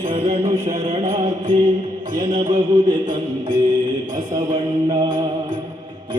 ಶರಣು ಶರಣಾರ್ಥಿ ಎನ್ನಬಹುದೆ ತಂದೆ ಬಸವಣ್ಣ,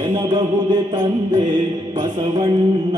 ಎನ್ನಬಹುದೆ ತಂದೆ ಬಸವಣ್ಣ.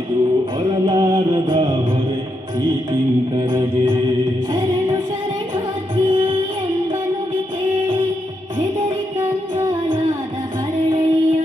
ಇದು ಹೊರಲಾರದ ಹೊರೆ ಈ ಕಿಂಕರಗೆ. ಶರಣು ಶರಣಾರ್ಥಿ ಎಂಬ ನುಡಿ ಕೇಳಿ ಹೆದರಿ ಕಂಗಾಲಾದ ಹರಳಯ್ಯ,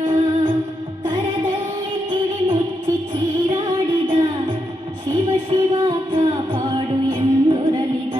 ಕರದಲ್ಲಿ ಕಿವಿ ಮುಚ್ಚಿ ಚೀರಾಡಿದ ಶಿವ ಶಿವ ಕಾಪಾಡು ಎಂದೊರಲಿದ.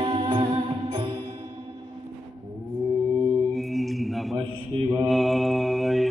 ಓಂ ನಮಃ ಶಿವಾಯ,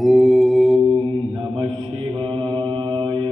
ಓಂ ನಮಃ ಶಿವಾಯ.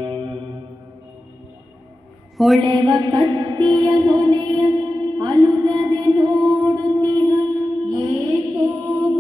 ಹೊಳೆವ ಕತ್ತಿಯ ಹೊನೆಯ ಅಲುಗದೆ ನೋಡುತ್ತಿಹ ಏಕೋ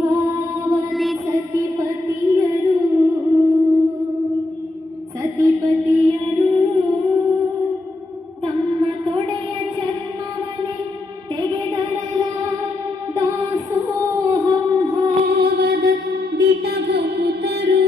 ಭಾವದಿ ಸತಿಪತಿಯರು, ಸತಿಪತಿಯರು ತಮ್ಮ ತೊಡೆಯ ಚರ್ಮವನೆ ತೆಗೆದರಲ ದಾಸೋಹಂ ಭಾವದ ದಿಟಭಕುತರು,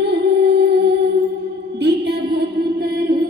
ದಿಟಭಕುತರು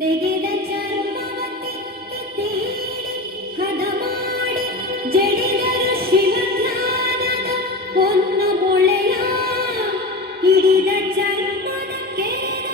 ತೆಗೆದ ಚರ್ಮವ ತಿಕ್ಕಿ ತೀಡಿ ಹದ ಮಾಡಿ ಜಡಿದರು ಶಿವಜ್ಞಾನದ ಹೊನ್ನ ಮೊಳೆಯ. ಹಿಡಿದ ಚರ್ಮದ ಕೇದ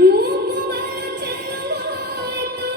ರೂಪುಗಳ ಚೆಲುವಾಯಿತು,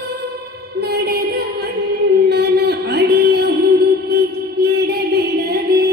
ನಡೆದ ಅಣ್ಣನ ಅಡಿಯ ಹುಡುಕಿ ಎಡೆಬಿಡದೆ.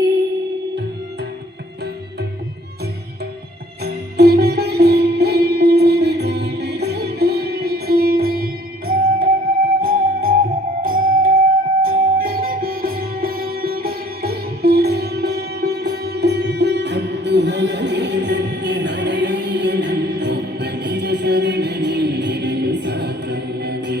ಹತ್ತುಹಲವೇದಕ್ಕೆ ನಡೆಯಯ್ಯನನ್ನೊಬ್ಬ ನಿಜ ಶರಣನಿಲ್ಲಿರಲು ಸಾಕಲ್ಲವೇ,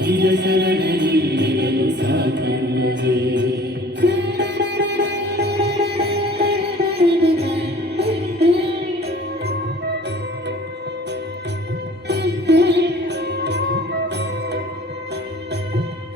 ನಿಜ ಶರಣನಿಲ್ಲಿರಲು ಸಾಕಲ್ಲವೇ.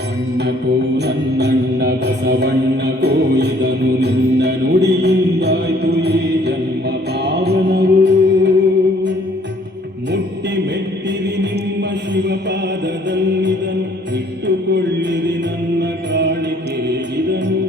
ಅಣ್ಣಕೋ ನನ್ನಣ್ಣ ಬಸವಣ್ಣಕೋ ಇದನು ನಿನ್ನ ನುಡಿಯಿಂದಾಯ್ತು ಈ ಜನ್ಮ ಪಾವನವು. ಮುಟ್ಟಿ ಮೆಟ್ಟಿರಿ ನಿಮ್ಮ ಶಿವಪಾದದಲ್ಲಿದನು, ಇಟ್ಟುಕೊಳ್ಳಿರಿ ನನ್ನ ಕಾಣಿಕೆ ಇದನು,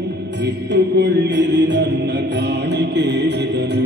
ಇಟ್ಟುಕೊಳ್ಳಿರಿ ನನ್ನ ಕಾಣಿಕೆ ಇದನು.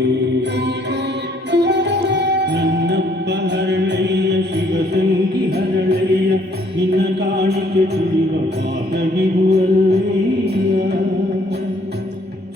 ನನ್ನಪ್ಪ ಹರಳಯ್ಯ ಶಿವಸಂಗಿ ಹರಳಯ್ಯ, ನಿನ್ನ ಕಾಣಿಕೆ ತುಳಿವ ಪಾದವಿಗುವಲ್ಲಯ್ಯ.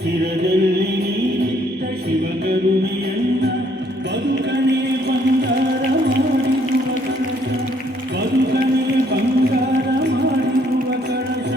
ಶಿರದಲ್ಲಿ ನೀನಿಟ್ಟ ಶಿವಕರುಣೆಯನ್ನ ಬದುಕನೆ ಬಂಗಾರ ಮಾಡಿರುವ ಕಳಶ, ಬದುಕನೆ ಬಂಗಾರ ಮಾಡಿರುವ ಕಳಶ.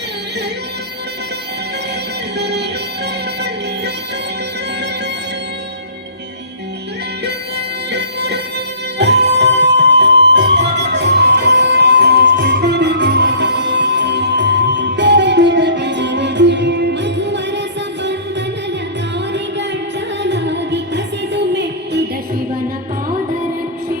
ಮಧುವರಸ ಬಂಧನದ ದಾರಿಗಡ್ಡಲಾಗಿ ಕಸಿದು ಮೆಟ್ಟಿದ ಶಿವನ ಪಾದರಕ್ಷೆ,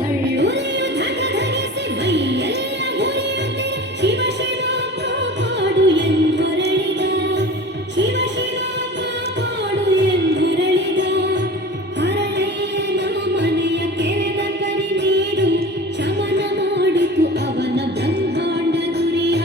ದಳ್ಳುರಿಯು ಧಗಧಗಿಸಿ ಮೈಯೆಲ್ಲ ಉರಿಯುತ್ತೆ ಶಿವ ಶಿವ ಕಾಪಾಡು ಎಂದೊರಳಿದ, ಶಿವ ಶಿವ ಕಾಪಾಡು ಎಂದೊರಳಿದ. ಹರಳಯ್ಯನ ಮನೆಯ ಕೆರೆದ ಕರಿ ನೀರು ಶಮನ ಮಾಡಿತು ಅವನ ಬ್ರಹ್ಮಾಂಡ ಗುರಿಯ,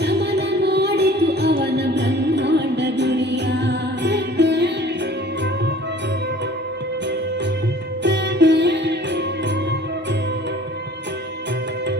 ಶಮನ ಮಾಡಿತು ಅವನ ಬ್ರಹ್ಮಾಂಡ ಗುರಿಯ.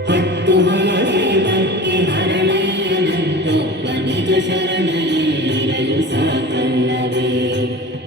ಹತ್ತು ಹಲವೇದಕ್ಕೆ ಹರಳಯ್ಯನನ್ನೊಬ್ಬ ನಿಜ ಶರಣನಿಲ್ಲಿರಲು ಸಾಕಲ್ಲವೇ,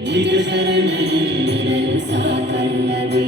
ನಿಜ ಶರಣನಿಲ್ಲಿರಲು ಸಾಕಲ್ಲವೇ,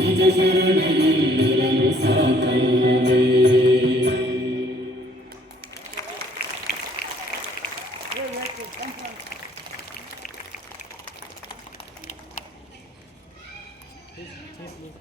ನಿಜ ಶರಣನಿಲ್ಲಿರಲು ಸಾಕಲ್ಲವೇ.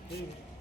Please.